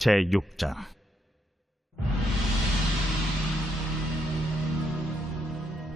제6장.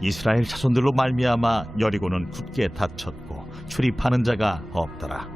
이스라엘 자손들로 말미암아 여리고는 굳게 닫혔고 출입하는 자가 없더라.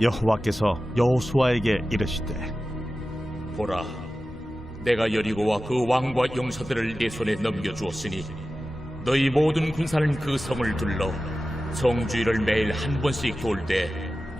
여호와께서 여호수아에게 이르시되, 보라, 내가 여리고와 그 왕과 용사들을 네 손에 넘겨주었으니 너희 모든 군사는 그 성을 둘러 성주의를 매일 한 번씩 돌 때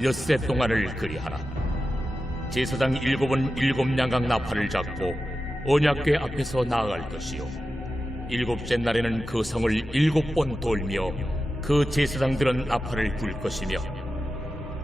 엿새 동안을 그리하라. 제사장 7은 7 양각 나팔을 잡고 언약궤 앞에서 나아갈 것이요, 7째 날에는 그 성을 7번 돌며 그 제사장들은 나팔을 불 것이며,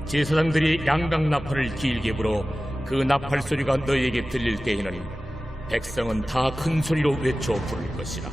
제사장들이 양각 나팔을 길게 불어 그 나팔 소리가 너희에게 들릴 때에는 백성은 다 큰 소리로 외쳐 부를 것이라.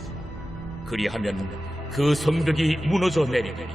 그리하면 그 성벽이 무너져 내리더니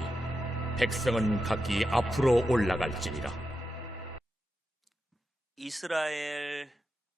백성은 각기 앞으로 올라갈지니라. 이스라엘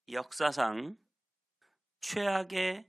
역사상 최악의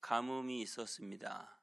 가뭄이 있었습니다.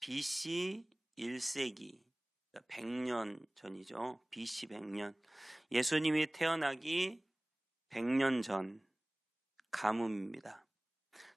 BC 1세기, 100년 전이죠. BC 100년. 예수님이 태어나기 100년 전 가뭄입니다.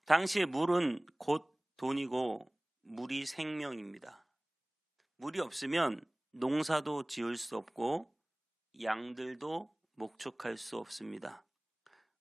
당시 물은 곧 돈이고 물이 생명입니다. 물이 없으면 농사도 지을 수 없고 양들도 목축할 수 없습니다.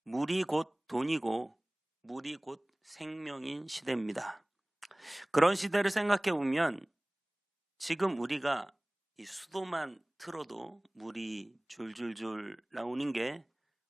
물이 곧 돈이고 물이 곧 생명인 시대입니다. 그런 시대를 생각해 보면 지금 우리가 이 수도만 틀어도 물이 줄줄줄 나오는 게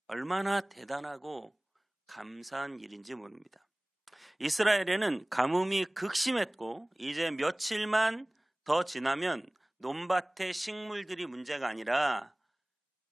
얼마나 대단하고 감사한 일인지 모릅니다. 이스라엘에는 가뭄이 극심했고 이제 며칠만 더 지나면 논밭의 식물들이 문제가 아니라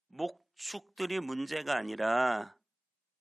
목축들이 문제가 아니라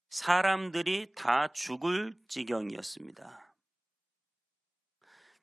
사람들이 다 죽을 지경이었습니다.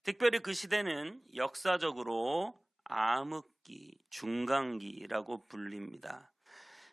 특별히 그 시대는 역사적으로 암흑기, 중간기라고 불립니다.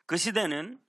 그 시대는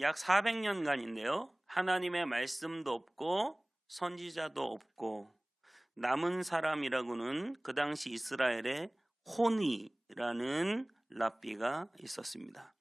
약 400년간인데요. 하나님의 말씀도 없고 선지자도 없고 남은 사람이라고는 그 당시 이스라엘에 호니라는 랍비가 있었습니다.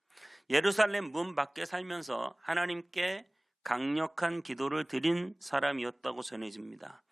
예루살렘 문 밖에 살면서 하나님께 강력한 기도를 드린 사람이었다고 전해집니다.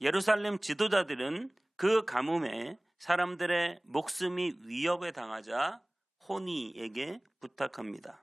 예루살렘 지도자들은 그 가뭄에 사람들의 목숨이 위협에 당하자 호니에게 부탁합니다.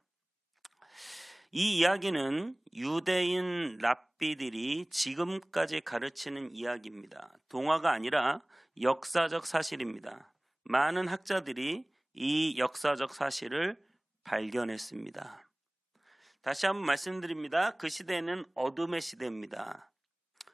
이 이야기는 유대인 랍비들이 지금까지 가르치는 이야기입니다. 동화가 아니라 역사적 사실입니다. 많은 학자들이 이 역사적 사실을 발견했습니다. 다시 한번 말씀드립니다. 그 시대는 어둠의 시대입니다.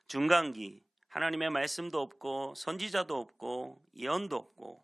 중간기, 하나님의 말씀도 없고 선지자도 없고 예언도 없고,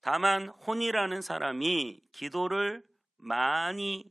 다만 혼이라는 사람이 기도를 많이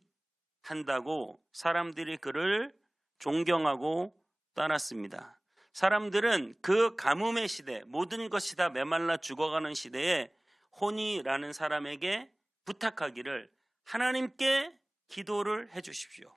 한다고 사람들이 그를 존경하고 따랐습니다. 사람들은 그 가뭄의 시대, 모든 것이 다 메말라 죽어가는 시대에 혼이라는 사람에게 부탁하기를, 하나님께 기도를 해 주십시오.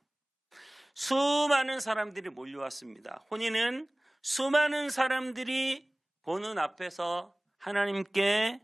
수많은 사람들이 몰려왔습니다. 혼이는 수많은 사람들이 보는 앞에서 하나님께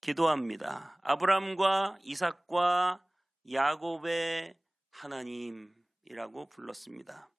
기도합니다. 아브라함과 이삭과 야곱의 하나님이라고 불렀습니다.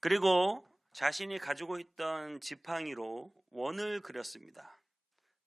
그리고 자신이 가지고 있던 지팡이로 원을 그렸습니다.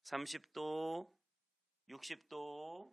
30도, 60도,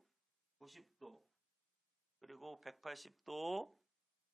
90도, 그리고 180도,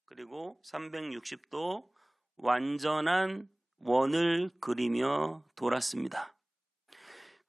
그리고 360도 완전한 원을 그리며 돌았습니다.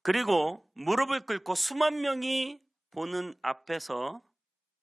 그리고 무릎을 꿇고 수만 명이 보는 앞에서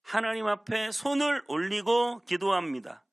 하나님 앞에 손을 올리고 기도합니다.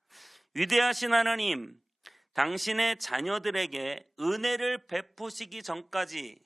위대하신 하나님, 당신의 자녀들에게 은혜를 베푸시기 전까지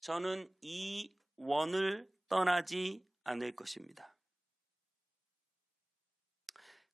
저는 이 원을 떠나지 않을 것입니다.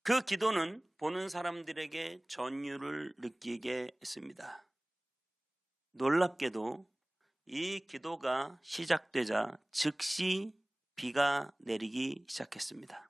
그 기도는 보는 사람들에게 전율을 느끼게 했습니다. 놀랍게도 이 기도가 시작되자 즉시 비가 내리기 시작했습니다.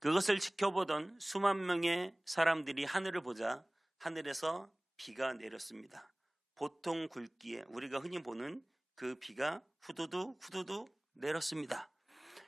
그것을 지켜보던 수만 명의 사람들이 하늘을 보자 하늘에서 비가 내렸습니다. 보통 굵기에 우리가 흔히 보는 그 비가 후두둑 후두둑 내렸습니다.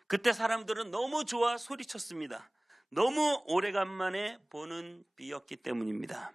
그때 사람들은 너무 좋아 소리쳤습니다. 너무 오래간만에 보는 비였기 때문입니다.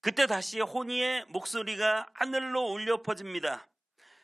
그때 다시 호니의 목소리가 하늘로 울려 퍼집니다.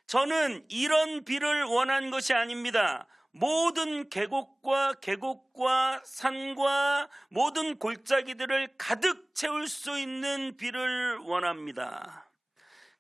저는 이런 비를 원한 것이 아닙니다. 모든 계곡과 산과 모든 골짜기들을 가득 채울 수 있는 비를 원합니다.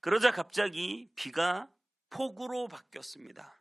그러자 갑자기 비가 폭우로 바뀌었습니다.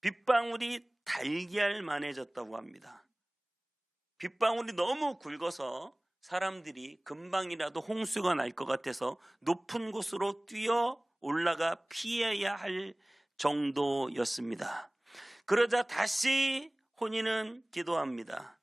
빗방울이 달걀만해졌다고 합니다. 빗방울이 너무 굵어서 사람들이 금방이라도 홍수가 날 것 같아서 높은 곳으로 뛰어 올라가 피해야 할 정도였습니다. 그러자 다시 호니는 기도합니다.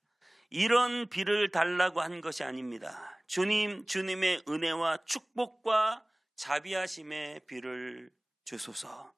이런 비를 달라고 한 것이 아닙니다. 주님의 은혜와 축복과 자비하심의 비를 주소서.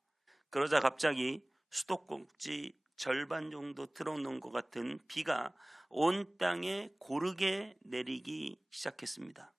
그러자 갑자기 수도꼭지 절반 정도 틀어놓은 것 같은 비가 온 땅에 고르게 내리기 시작했습니다.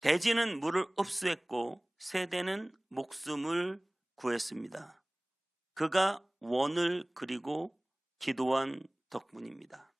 대지는 물을 흡수했고 세대는 목숨을 구했습니다. 그가 원을 그리고 기도한 덕분입니다.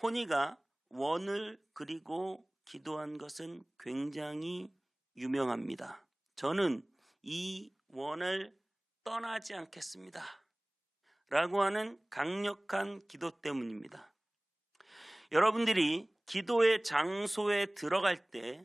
호니가 원을 그리고 기도한 것은 굉장히 유명합니다. 저는 이 원을 떠나지 않겠습니다 라고 하는 강력한 기도 때문입니다. 여러분들이 기도의 장소에 들어갈 때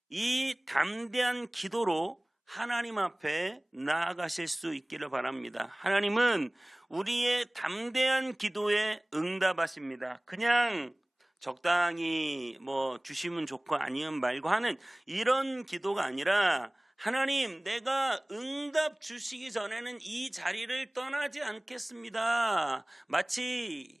이 담대한 기도로 하나님 앞에 나아가실 수 있기를 바랍니다. 하나님은 우리의 담대한 기도에 응답하십니다. 그냥 적당히 주시면 좋고 아니면 말고 하는 이런 기도가 아니라 하나님, 내가 응답 주시기 전에는 이 자리를 떠나지 않겠습니다. 마치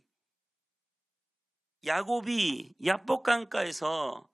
야곱이 야복강가에서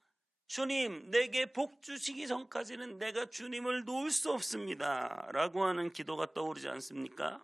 주님, 내게 복 주시기 전까지는 내가 주님을 놓을 수 없습니다 라고 하는 기도가 떠오르지 않습니까?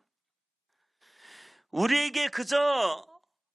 우리에게 그저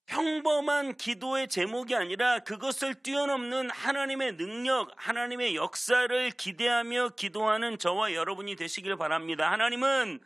평범한 기도의 제목이 아니라 그것을 뛰어넘는 하나님의 능력, 하나님의 역사를 기대하며 기도하는 저와 여러분이 되시길 바랍니다. 하나님은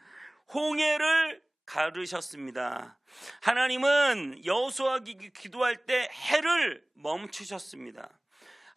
홍해를 가르셨습니다. 하나님은 여호수아 기도할 때 해를 멈추셨습니다.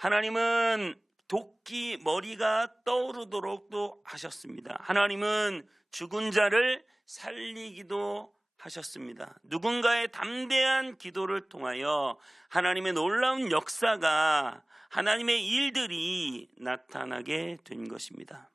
하나님은 도끼 머리가 떠오르도록도 하셨습니다. 하나님은 죽은 자를 살리기도 하셨습니다. 누군가의 담대한 기도를 통하여 하나님의 놀라운 역사가, 하나님의 일들이 나타나게 된 것입니다.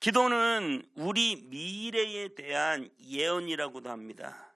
기도는 우리 미래에 대한 예언이라고도 합니다.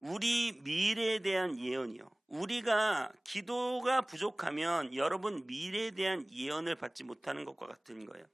우리 미래에 대한 예언이요. 우리가 기도가 부족하면 여러분 미래에 대한 예언을 받지 못하는 것과 같은 거예요.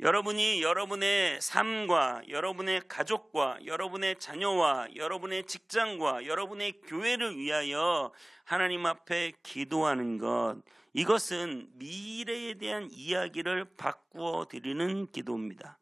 여러분이 여러분의 삶과 여러분의 가족과 여러분의 자녀와 여러분의 직장과 여러분의 교회를 위하여 하나님 앞에 기도하는 것, 이것은 미래에 대한 이야기를 바꾸어 드리는 기도입니다.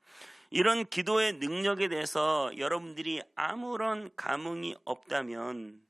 이런 기도의 능력에 대해서 여러분들이 아무런 감흥이 없다면,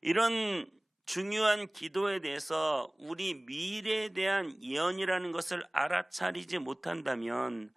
이런 중요한 기도에 대해서 우리 미래에 대한 예언이라는 것을 알아차리지 못한다면,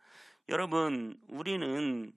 여러분, 우리는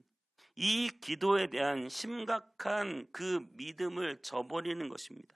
이 기도에 대한 심각한 그 믿음을 저버리는 것입니다.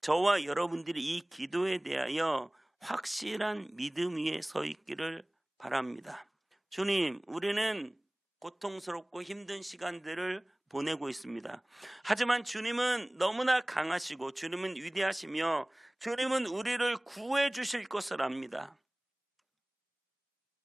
저와 여러분들이 이 기도에 대하여 확실한 믿음 위에 서 있기를 바랍니다. 주님, 우리는 고통스럽고 힘든 시간들을 보내고 있습니다. 하지만 주님은 너무나 강하시고 주님은 위대하시며 주님은 우리를 구해 주실 것을 압니다.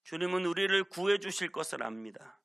주님은 우리를 구해 주실 것을 압니다.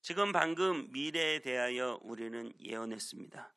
지금 방금 미래에 대하여 우리는 예언했습니다.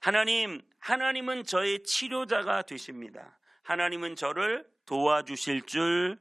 하나님은 저의 치료자가 되십니다. 하나님은 저를 도와주실 줄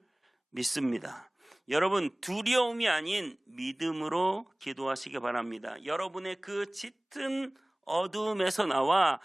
믿습니다. 여러분, 두려움이 아닌 믿음으로 기도하시기 바랍니다. 여러분의 그 짙은 어둠에서 나와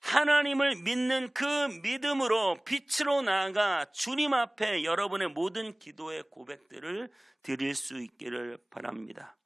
하나님을 믿는 그 믿음으로 빛으로 나아가 주님 앞에 여러분의 모든 기도의 고백들을 드릴 수 있기를 바랍니다.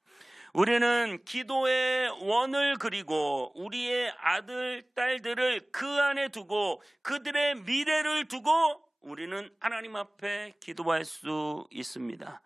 우리는 기도의 원을 그리고 우리의 아들, 딸들을 그 안에 두고 그들의 미래를 두고 우리는 하나님 앞에 기도할 수 있습니다.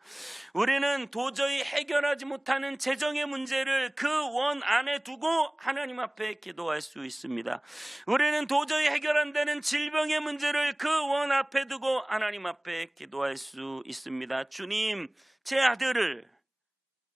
우리는 도저히 해결하지 못하는 재정의 문제를 그 원 안에 두고 하나님 앞에 기도할 수 있습니다. 우리는 도저히 해결 안 되는 질병의 문제를 그 원 앞에 두고 하나님 앞에 기도할 수 있습니다. 주님, 제 아들을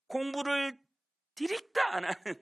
공부를 디릭다 안 하는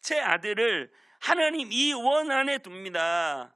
제 아들을 하나님 이 원 안에 둡니다.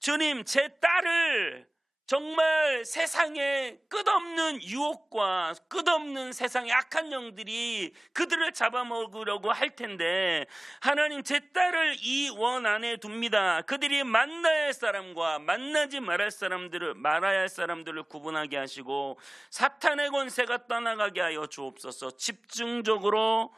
주님, 제 딸을 정말 세상에 끝없는 유혹과 끝없는 세상의 악한 영들이 그들을 잡아먹으려고 할 텐데 하나님, 제 딸을 이 원 안에 둡니다. 그들이 만나야 할 사람과 만나지 말아야 할 사람들을 구분하게 하시고 사탄의 권세가 떠나가게 하여 주옵소서. 집중적으로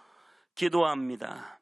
기도합니다.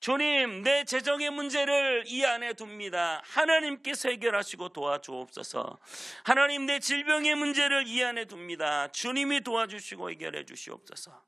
주님, 내 재정의 문제를 이 안에 둡니다. 하나님께서 해결하시고 도와주옵소서. 하나님, 내 질병의 문제를 이 안에 둡니다. 주님이 도와주시고 해결해 주시옵소서.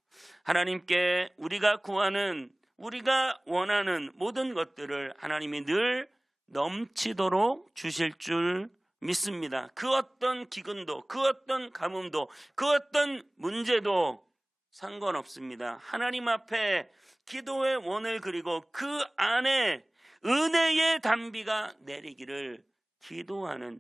하나님께 우리가 구하는, 우리가 원하는 모든 것들을 하나님이 늘 넘치도록 주실 줄 믿습니다. 그 어떤 기근도, 그 어떤 가뭄도, 그 어떤 문제도 상관없습니다. 하나님 앞에 기도의 원을 그리고 그 안에 은혜의 단비가 내리기를 기도하는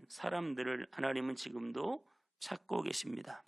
사람들을 하나님은 지금도 찾고 계십니다.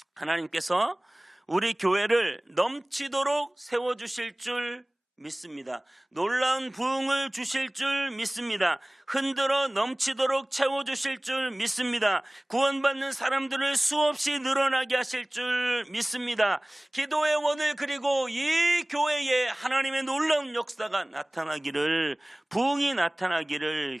하나님께서 우리 교회를 넘치도록 세워주실 줄 믿습니다. 놀라운 부흥을 주실 줄 믿습니다. 흔들어 넘치도록 채워주실 줄 믿습니다. 구원받는 사람들을 수없이 늘어나게 하실 줄 믿습니다. 기도의 원을 그리고 이 교회에 하나님의 놀라운 역사가 나타나기를, 부흥이 나타나기를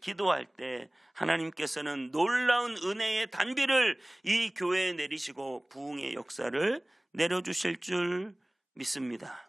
기도할 때 하나님께서는 놀라운 은혜의 단비를 이 교회에 내리시고 부흥의 역사를 내려주실 줄 믿습니다.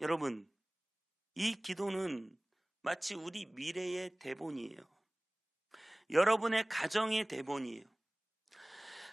여러분, 이 기도는 마치 우리 미래의 대본이에요. 여러분의 가정의 대본이에요.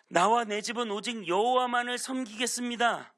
나와 내 집은 오직 여호와만을 섬기겠습니다.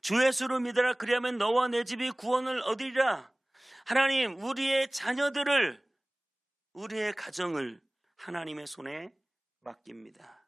주 예수를 믿으라, 그리하면 너와 내 집이 구원을 얻으리라. 하나님, 우리의 자녀들을, 우리의 가정을 하나님의 손에 맡깁니다.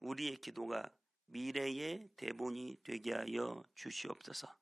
우리의 기도가 미래의 대본이 되게 하여 주시옵소서.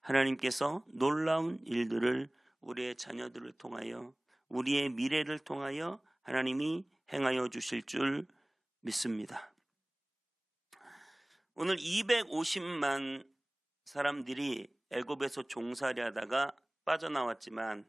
하나님께서 놀라운 일들을 우리의 자녀들을 통하여, 우리의 미래를 통하여 하나님이 행하여 주실 줄 믿습니다. 오늘 250만 사람들이 애굽에서 종살이 하다가 빠져나왔지만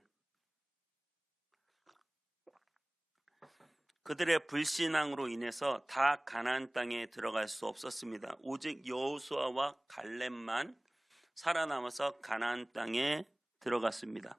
그들의 불신앙으로 인해서 다 가나안 땅에 들어갈 수 없었습니다. 오직 여호수아와 갈렙만 살아남아서 가나안 땅에 들어갔습니다.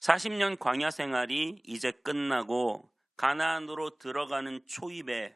40년 광야 생활이 이제 끝나고 가나안으로 들어가는 초입에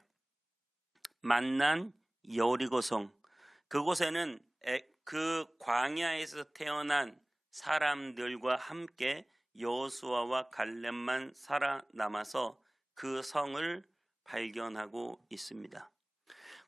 만난 여리고성, 그곳에는 그 광야에서 태어난 사람들과 함께 여호수아와 갈렙만 살아남아서 그 성을 발견하고 있습니다.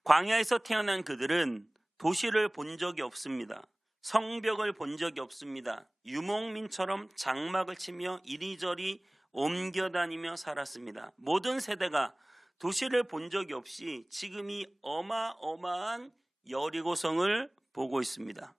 광야에서 태어난 그들은 도시를 본 적이 없습니다. 성벽을 본 적이 없습니다. 유목민처럼 장막을 치며 이리저리 옮겨다니며 살았습니다. 모든 세대가 도시를 본 적이 없이 지금 이 어마어마한 여리고성을 보고 있습니다.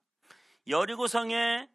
여리고성의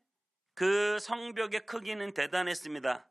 그 성벽의 크기는 대단했습니다.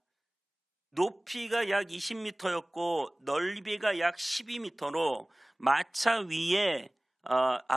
높이가 약 20m였고 넓이가 약 12m로 마차 위에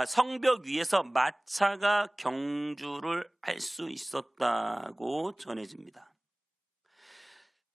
성벽 위에서 마차가 경주를 할 수 있었다고 전해집니다.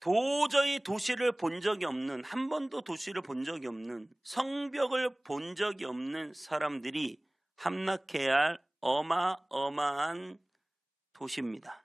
도저히 도시를 본 적이 없는, 한 번도 도시를 본 적이 없는, 성벽을 본 적이 없는 사람들이 함락해야 할 어마어마한 도시입니다.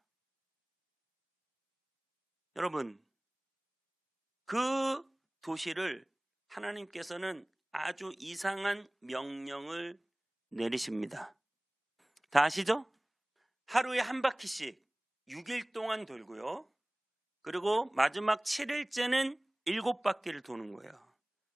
여러분, 그 도시를 하나님께서는 아주 이상한 명령을 내리십니다. 다 아시죠? 하루에 한 바퀴씩 6일 동안 돌고요. 그리고 마지막 7일째는 7바퀴를 도는 거예요.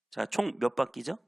자, 총 몇 바퀴죠?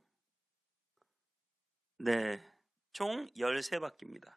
네, 총 13바퀴입니다.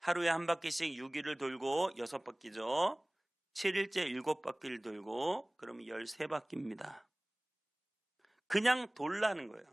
하루에 한 바퀴씩 6일을 돌고 6바퀴죠. 7일째 7바퀴를 돌고 그러면 13바퀴입니다. 그냥 돌라는 거예요.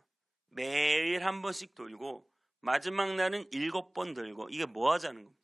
매일 한 번씩 돌고 마지막 날은 7번 돌고. 이게 뭐 하자는 겁니까?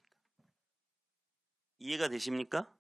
이해가 되십니까?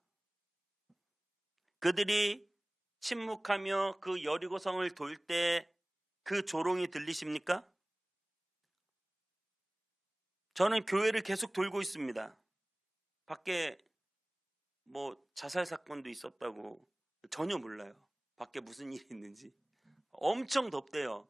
그들이 침묵하며 그 여리고성을 돌 때 그 조롱이 들리십니까? 저는 교회를 계속 돌고 있습니다. 밖에 뭐 자살 사건도 있었다고. 전혀 몰라요. 밖에 무슨 일이 있는지. 엄청 덥대요.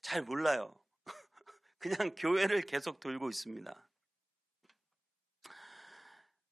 잘 몰라요. 그냥 교회를 계속 돌고 있습니다.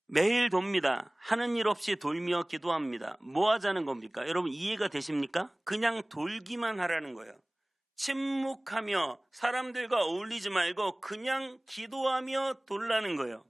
매일 돕니다. 하는 일 없이 돌며 기도합니다. 뭐 하자는 겁니까? 여러분 이해가 되십니까? 그냥 돌기만 하라는 거예요. 침묵하며 사람들과 어울리지 말고 그냥 기도하며 돌라는 거예요.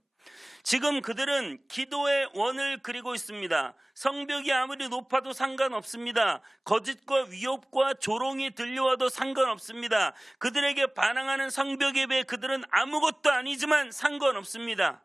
지금 그들은 기도의 원을 그리고 있습니다. 성벽이 아무리 높아도 상관없습니다. 거짓과 위협과 조롱이 들려와도 상관없습니다. 그들에게 반항하는 성벽에 비해 그들은 아무것도 아니지만 상관없습니다.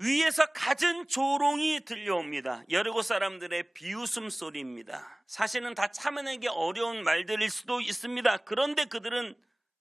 위에서 갖은 조롱이 들려옵니다. 여리고 사람들의 비웃음 소리입니다. 사실은 다 참아내기 어려운 말들일 수도 있습니다. 그런데 그들은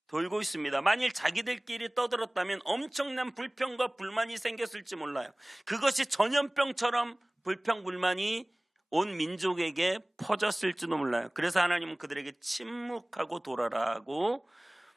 돌고 있습니다. 만일 자기들끼리 떠들었다면 엄청난 불평과 불만이 생겼을지 몰라요. 그것이 전염병처럼 불평불만이 온 민족에게 퍼졌을지도 몰라요. 그래서 하나님은 그들에게 침묵하고 돌아라고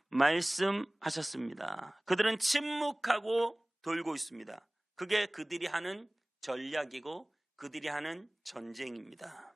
말씀하셨습니다. 그들은 침묵하고 돌고 있습니다. 그게 그들이 하는 전략이고 그들이 하는 전쟁입니다.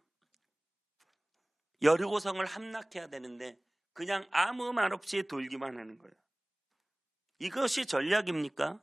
여리고성을 함락해야 되는데 그냥 아무 말 없이 돌기만 하는 거예요. 이것이 전략입니까?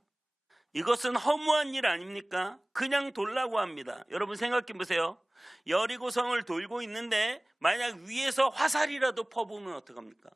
이것은 허무한 일 아닙니까? 그냥 돌라고 합니다. 여러분 생각해 보세요. 여리고성을 돌고 있는데 만약 위에서 화살이라도 퍼부으면 어떡합니까?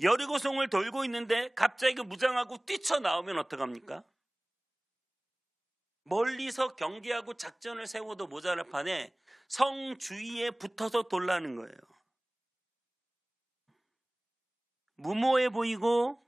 여리고성을 돌고 있는데 갑자기 무장하고 뛰쳐나오면 어떡합니까? 멀리서 경계하고 작전을 세워도 모자랄 판에 성 주위에 붙어서 돌라는 거예요. 무모해 보이고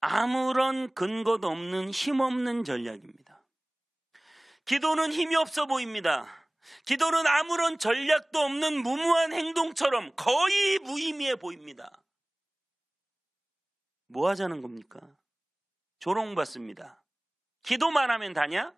아무런 근거도 없는 힘없는 전략입니다. 기도는 힘이 없어 보입니다. 기도는 아무런 전략도 없는 무모한 행동처럼 거의 무의미해 보입니다. 뭐 하자는 겁니까? 조롱받습니다. 기도만 하면 다냐?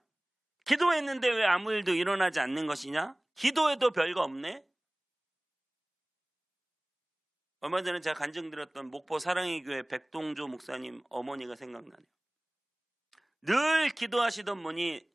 기도했는데 왜 아무 일도 일어나지 않는 것이냐? 기도해도 별거 없네? 얼마 전에 제가 간증드렸던 목포 사랑의 교회 백동조 목사님 어머니가 생각나네요. 늘 기도하시던 분이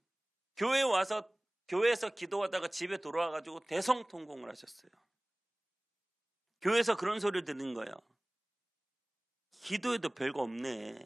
교회에 와서 교회에서 기도하다가 집에 돌아와가지고 대성통곡을 하셨어요. 교회에서 그런 소리를 듣는 거예요. 기도해도 별거 없네.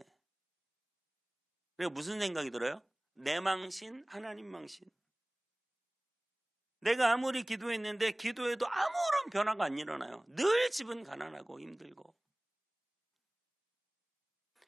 그리고 무슨 생각이 들어요? 내 망신, 하나님 망신. 내가 아무리 기도했는데 기도해도 아무런 변화가 안 일어나요. 늘 집은 가난하고 힘들고.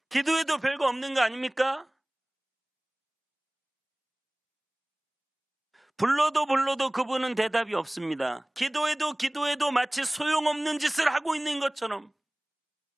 기도해도 별거 없는 거 아닙니까? 불러도 그분은 대답이 없습니다. 기도해도 마치 소용없는 짓을 하고 있는 것처럼.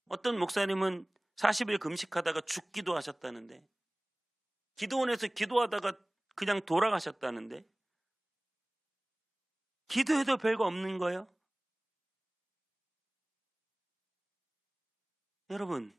어떤 목사님은 40일 금식하다가 죽기도 하셨다는데, 기도원에서 기도하다가 그냥 돌아가셨다는데, 기도해도 별거 없는 거예요? 여러분,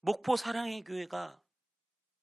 목포 사랑의 교회가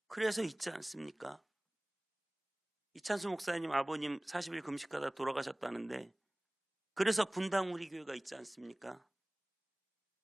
그래서 있지 않습니까? 이찬수 목사님 아버님 40일 금식하다 돌아가셨다는데, 그래서 분당 우리 교회가 있지 않습니까?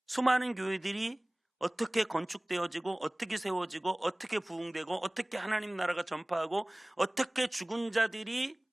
수많은 교회들이 어떻게 건축되어지고 어떻게 세워지고 어떻게 부흥되고 어떻게 하나님 나라가 전파하고 어떻게 죽은 자들이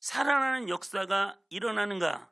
살아나는 역사가 일어나는가?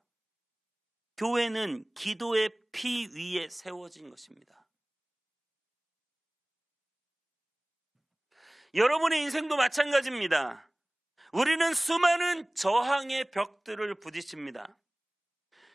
교회는 기도의 피 위에 세워진 것입니다. 여러분의 인생도 마찬가지입니다. 우리는 수많은 저항의 벽들을 부딪힙니다.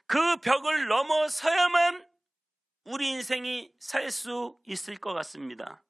그 벽을 넘어서야만 우리 인생이 살 수 있을 것 같습니다.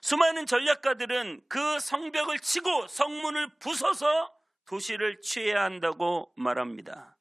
수많은 전략가들은 그 성벽을 치고 성문을 부숴서 도시를 취해야 한다고 말합니다.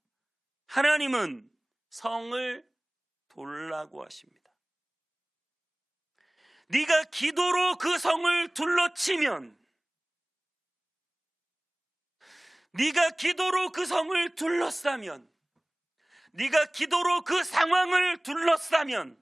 하나님은 성을 돌라고 하십니다. 네가 기도로 그 성을 둘러치면, 네가 기도로 그 성을 둘러싸면 네가 기도로 그 상황을 둘러싸면,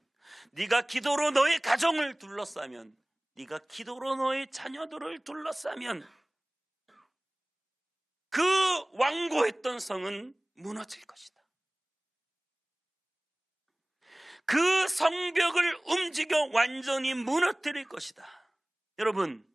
네가 기도로 너의 가정을 둘러싸면, 네가 기도로 너의 자녀들을 둘러싸면 그 완고했던 성은 무너질 것이다. 그 성벽을 움직여 완전히 무너뜨릴 것이다. 여러분,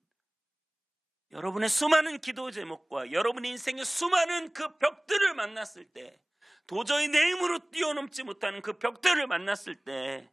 여러분의 수많은 기도 제목과 여러분의 인생의 수많은 그 벽들을 만났을 때, 도저히 내 힘으로 뛰어넘지 못하는 그 벽들을 만났을 때,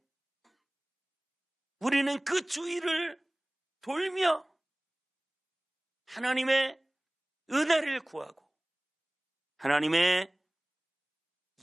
우리는 그 주위를 돌며 하나님의 은혜를 구하고 하나님의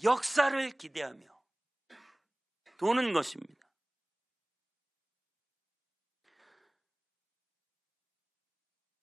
역사를 기대하며 도는 것입니다.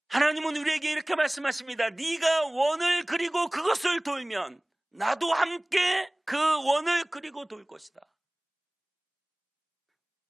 하나님은 우리에게 이렇게 말씀하십니다. 네가 원을 그리고 그것을 돌면 나도 함께 그 원을 그리고 돌 것이다.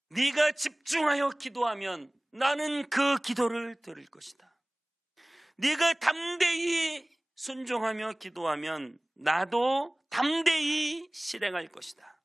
네가 집중하여 기도하면 나는 그 기도를 들을 것이다. 네가 담대히 순종하며 기도하면 나도 담대히 실행할 것이다.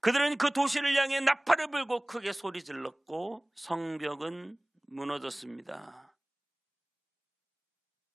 그들은 그 도시를 향해 나팔을 불고 크게 소리 질렀고 성벽은 무너졌습니다.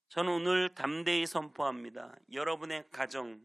저는 오늘 담대히 선포합니다. 여러분의 가정,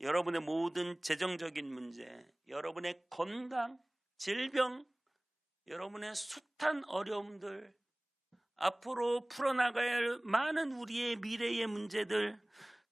여러분의 모든 재정적인 문제, 여러분의 건강, 질병, 여러분의 숱한 어려움들, 앞으로 풀어나가야 할 많은 우리의 미래의 문제들,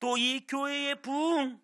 또 이 교회의 부흥,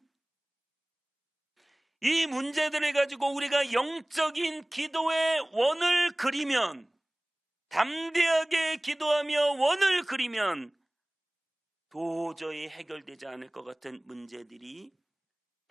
이 문제들을 가지고 우리가 영적인 기도의 원을 그리면, 담대하게 기도하며 원을 그리면 도저히 해결되지 않을 것 같은 문제들이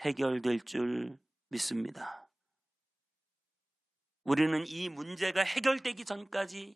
해결될 줄 믿습니다. 우리는 이 문제가 해결되기 전까지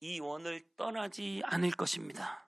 이 원을 떠나지 않을 것입니다.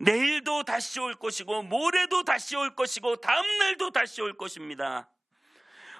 내일도 다시 올 것이고 모레도 다시 올 것이고 다음날도 다시 올 것입니다.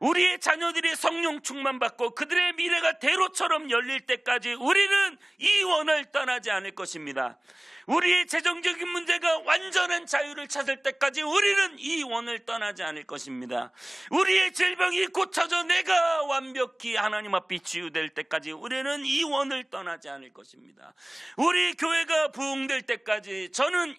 우리의 자녀들이 성령 충만받고 그들의 미래가 대로처럼 열릴 때까지 우리는 이 원을 떠나지 않을 것입니다. 우리의 재정적인 문제가 완전한 자유를 찾을 때까지 우리는 이 원을 떠나지 않을 것입니다. 우리의 질병이 고쳐져 내가 완벽히 하나님 앞에 치유될 때까지 우리는 이 원을 떠나지 않을 것입니다. 우리 교회가 부흥될 때까지 저는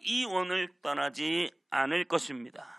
이 원을 떠나지 않을 것입니다.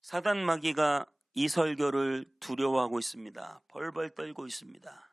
사단 마귀가 이 설교를 두려워하고 있습니다. 벌벌 떨고 있습니다.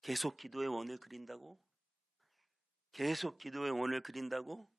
계속 기도의 원을 그린다고? 계속 기도의 원을 그린다고?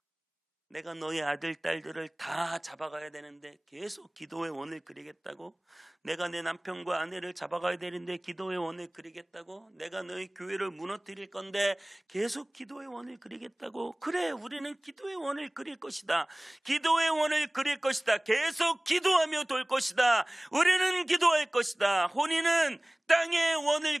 내가 너희 아들, 딸들을 다 잡아가야 되는데 계속 기도의 원을 그리겠다고? 내가 내 남편과 아내를 잡아가야 되는데 기도의 원을 그리겠다고? 내가 너희 교회를 무너뜨릴 건데 계속 기도의 원을 그리겠다고? 그래, 우리는 기도의 원을 그릴 것이다. 기도의 원을 그릴 것이다. 계속 기도하며 돌 것이다. 우리는 기도할 것이다. 혼인은 땅의 원을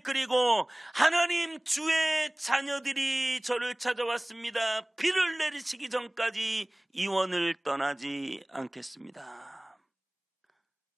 그리고 하나님 주의 자녀들이 저를 찾아왔습니다. 비를 내리시기 전까지 이 원을 떠나지 않겠습니다.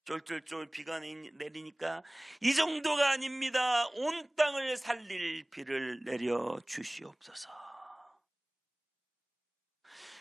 쫄쫄쫄 비가 내리니까 이 정도가 아닙니다. 온 땅을 살릴 비를 내려 주시옵소서.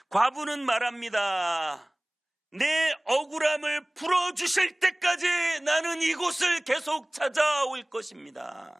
과부는 말합니다. 내 억울함을 풀어주실 때까지 나는 이곳을 계속 찾아올 것입니다.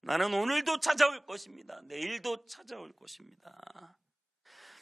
나는 오늘도 찾아올 것입니다. 내일도 찾아올 것입니다.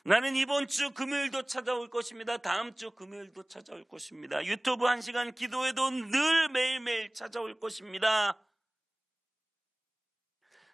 나는 이번 주 금요일도 찾아올 것입니다. 다음 주 금요일도 찾아올 것입니다. 유튜브 1시간 기도회도 늘 매일매일 찾아올 것입니다.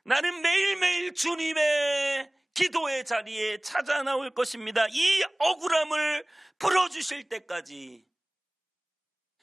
나는 매일매일 주님의 기도의 자리에 찾아 나올 것입니다. 이 억울함을 풀어주실 때까지,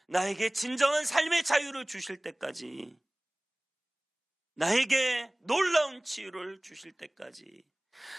나에게 진정한 삶의 자유를 주실 때까지, 나에게 놀라운 치유를 주실 때까지,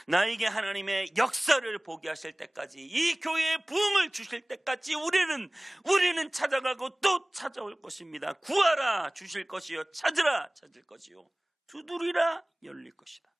나에게 하나님의 역사를 보게 하실 때까지, 이 교회에 부흥을 주실 때까지 우리는 찾아가고 또 찾아올 것입니다. 구하라 주실 것이요, 찾으라 찾을 것이요, 두드리라 열릴 것이다.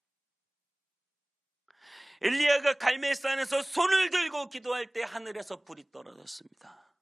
엘리야가 갈멜산에서 손을 들고 기도할 때 하늘에서 불이 떨어졌습니다.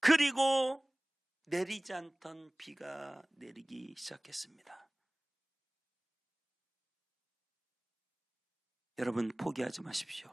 그리고 내리지 않던 비가 내리기 시작했습니다. 여러분 포기하지 마십시오.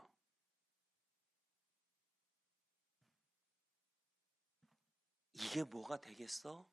이게 뭐가 되겠어?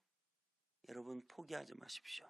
여러분 포기하지 마십시오.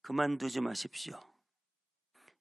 그만두지 마십시오.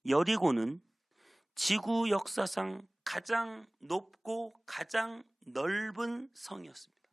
여리고는 지구 역사상 가장 높고 가장 넓은 성이었습니다.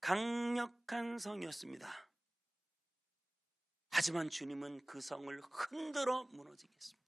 강력한 성이었습니다. 하지만 주님은 그 성을 흔들어 무너지게 했습니다.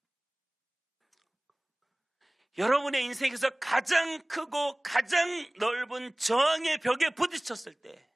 여러분의 인생에서 가장 크고 가장 넓은 저항의 벽에 부딪혔을 때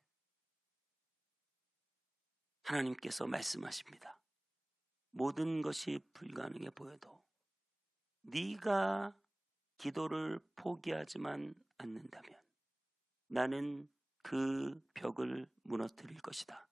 하나님께서 말씀하십니다. 모든 것이 불가능해 보여도 네가 기도를 포기하지만 않는다면 나는 그 벽을 무너뜨릴 것이다.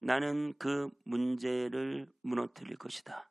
나는 그 문제를 무너뜨릴 것이다.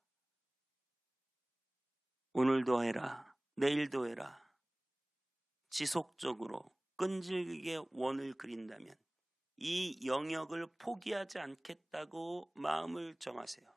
오늘도 해라. 내일도 해라. 지속적으로 끈질기게 원을 그린다면 이 영역을 포기하지 않겠다고 마음을 정하세요.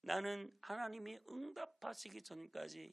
나는 하나님이 응답하시기 전까지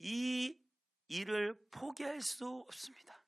이 일을 포기할 수 없습니다.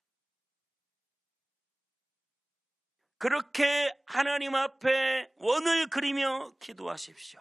그렇게 하나님 앞에 원을 그리며 기도하십시오.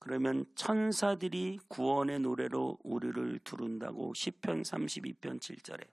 그러면 천사들이 구원의 노래로 우리를 두른다고 시편 32편 7절에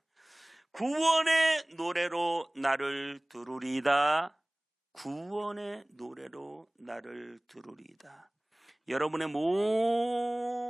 구원의 노래로 나를 두르리다. 구원의 노래로 나를 두르리다. 여러분의 모든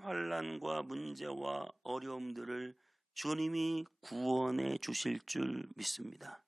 환난과 문제와 어려움들을 주님이 구원해 주실 줄 믿습니다.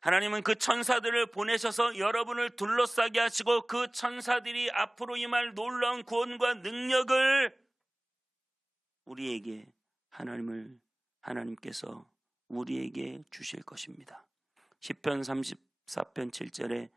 하나님은 그 천사들을 보내셔서 여러분을 둘러싸게 하시고 그 천사들이 앞으로 임할 놀라운 구원과 능력을 우리에게 하나님께서 우리에게 주실 것입니다. 시편 34편 7절에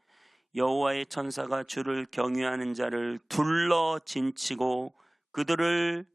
여호와의 천사가 주를 경외하는 자를 둘러 진치고 그들을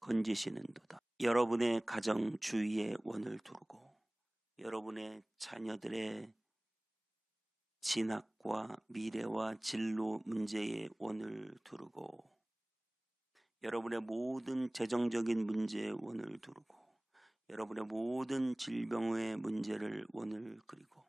건지시는도다. 여러분의 가정 주위에 원을 두르고 여러분의 자녀들의 진학과 미래와 진로 문제에 원을 두르고 여러분의 모든 재정적인 문제에 원을 두르고 여러분의 모든 질병의 문제를 원을 그리고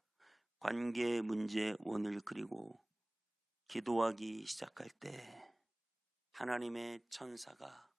관계의 문제에 원을 그리고 기도하기 시작할 때 하나님의 천사가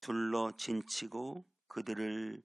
둘러 진치고 그들을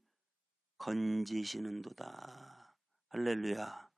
건지시는도다. 할렐루야.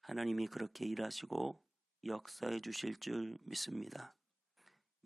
하나님이 그렇게 일하시고 역사해 주실 줄 믿습니다.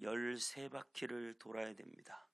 13바퀴를 돌아야 됩니다.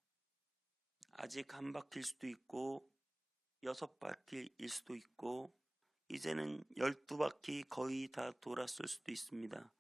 아직 한 바퀴일 수도 있고 6바퀴일 수도 있고 이제는 12바퀴 거의 다 돌았을 수도 있습니다.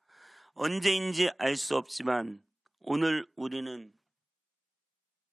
언제인지 알 수 없지만 오늘 우리는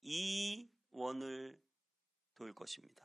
이 원을 돌 것입니다.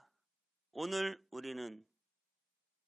오늘 우리는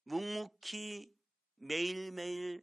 묵묵히 매일매일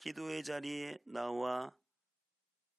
기도의 자리에 나와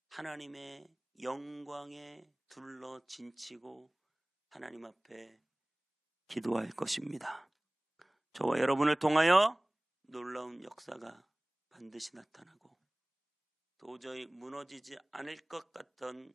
하나님의 영광에 둘러 진치고 하나님 앞에 기도할 것입니다. 저와 여러분을 통하여 놀라운 역사가 반드시 나타나고 도저히 무너지지 않을 것 같던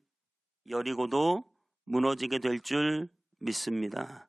여리고도 무너지게 될 줄 믿습니다.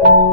주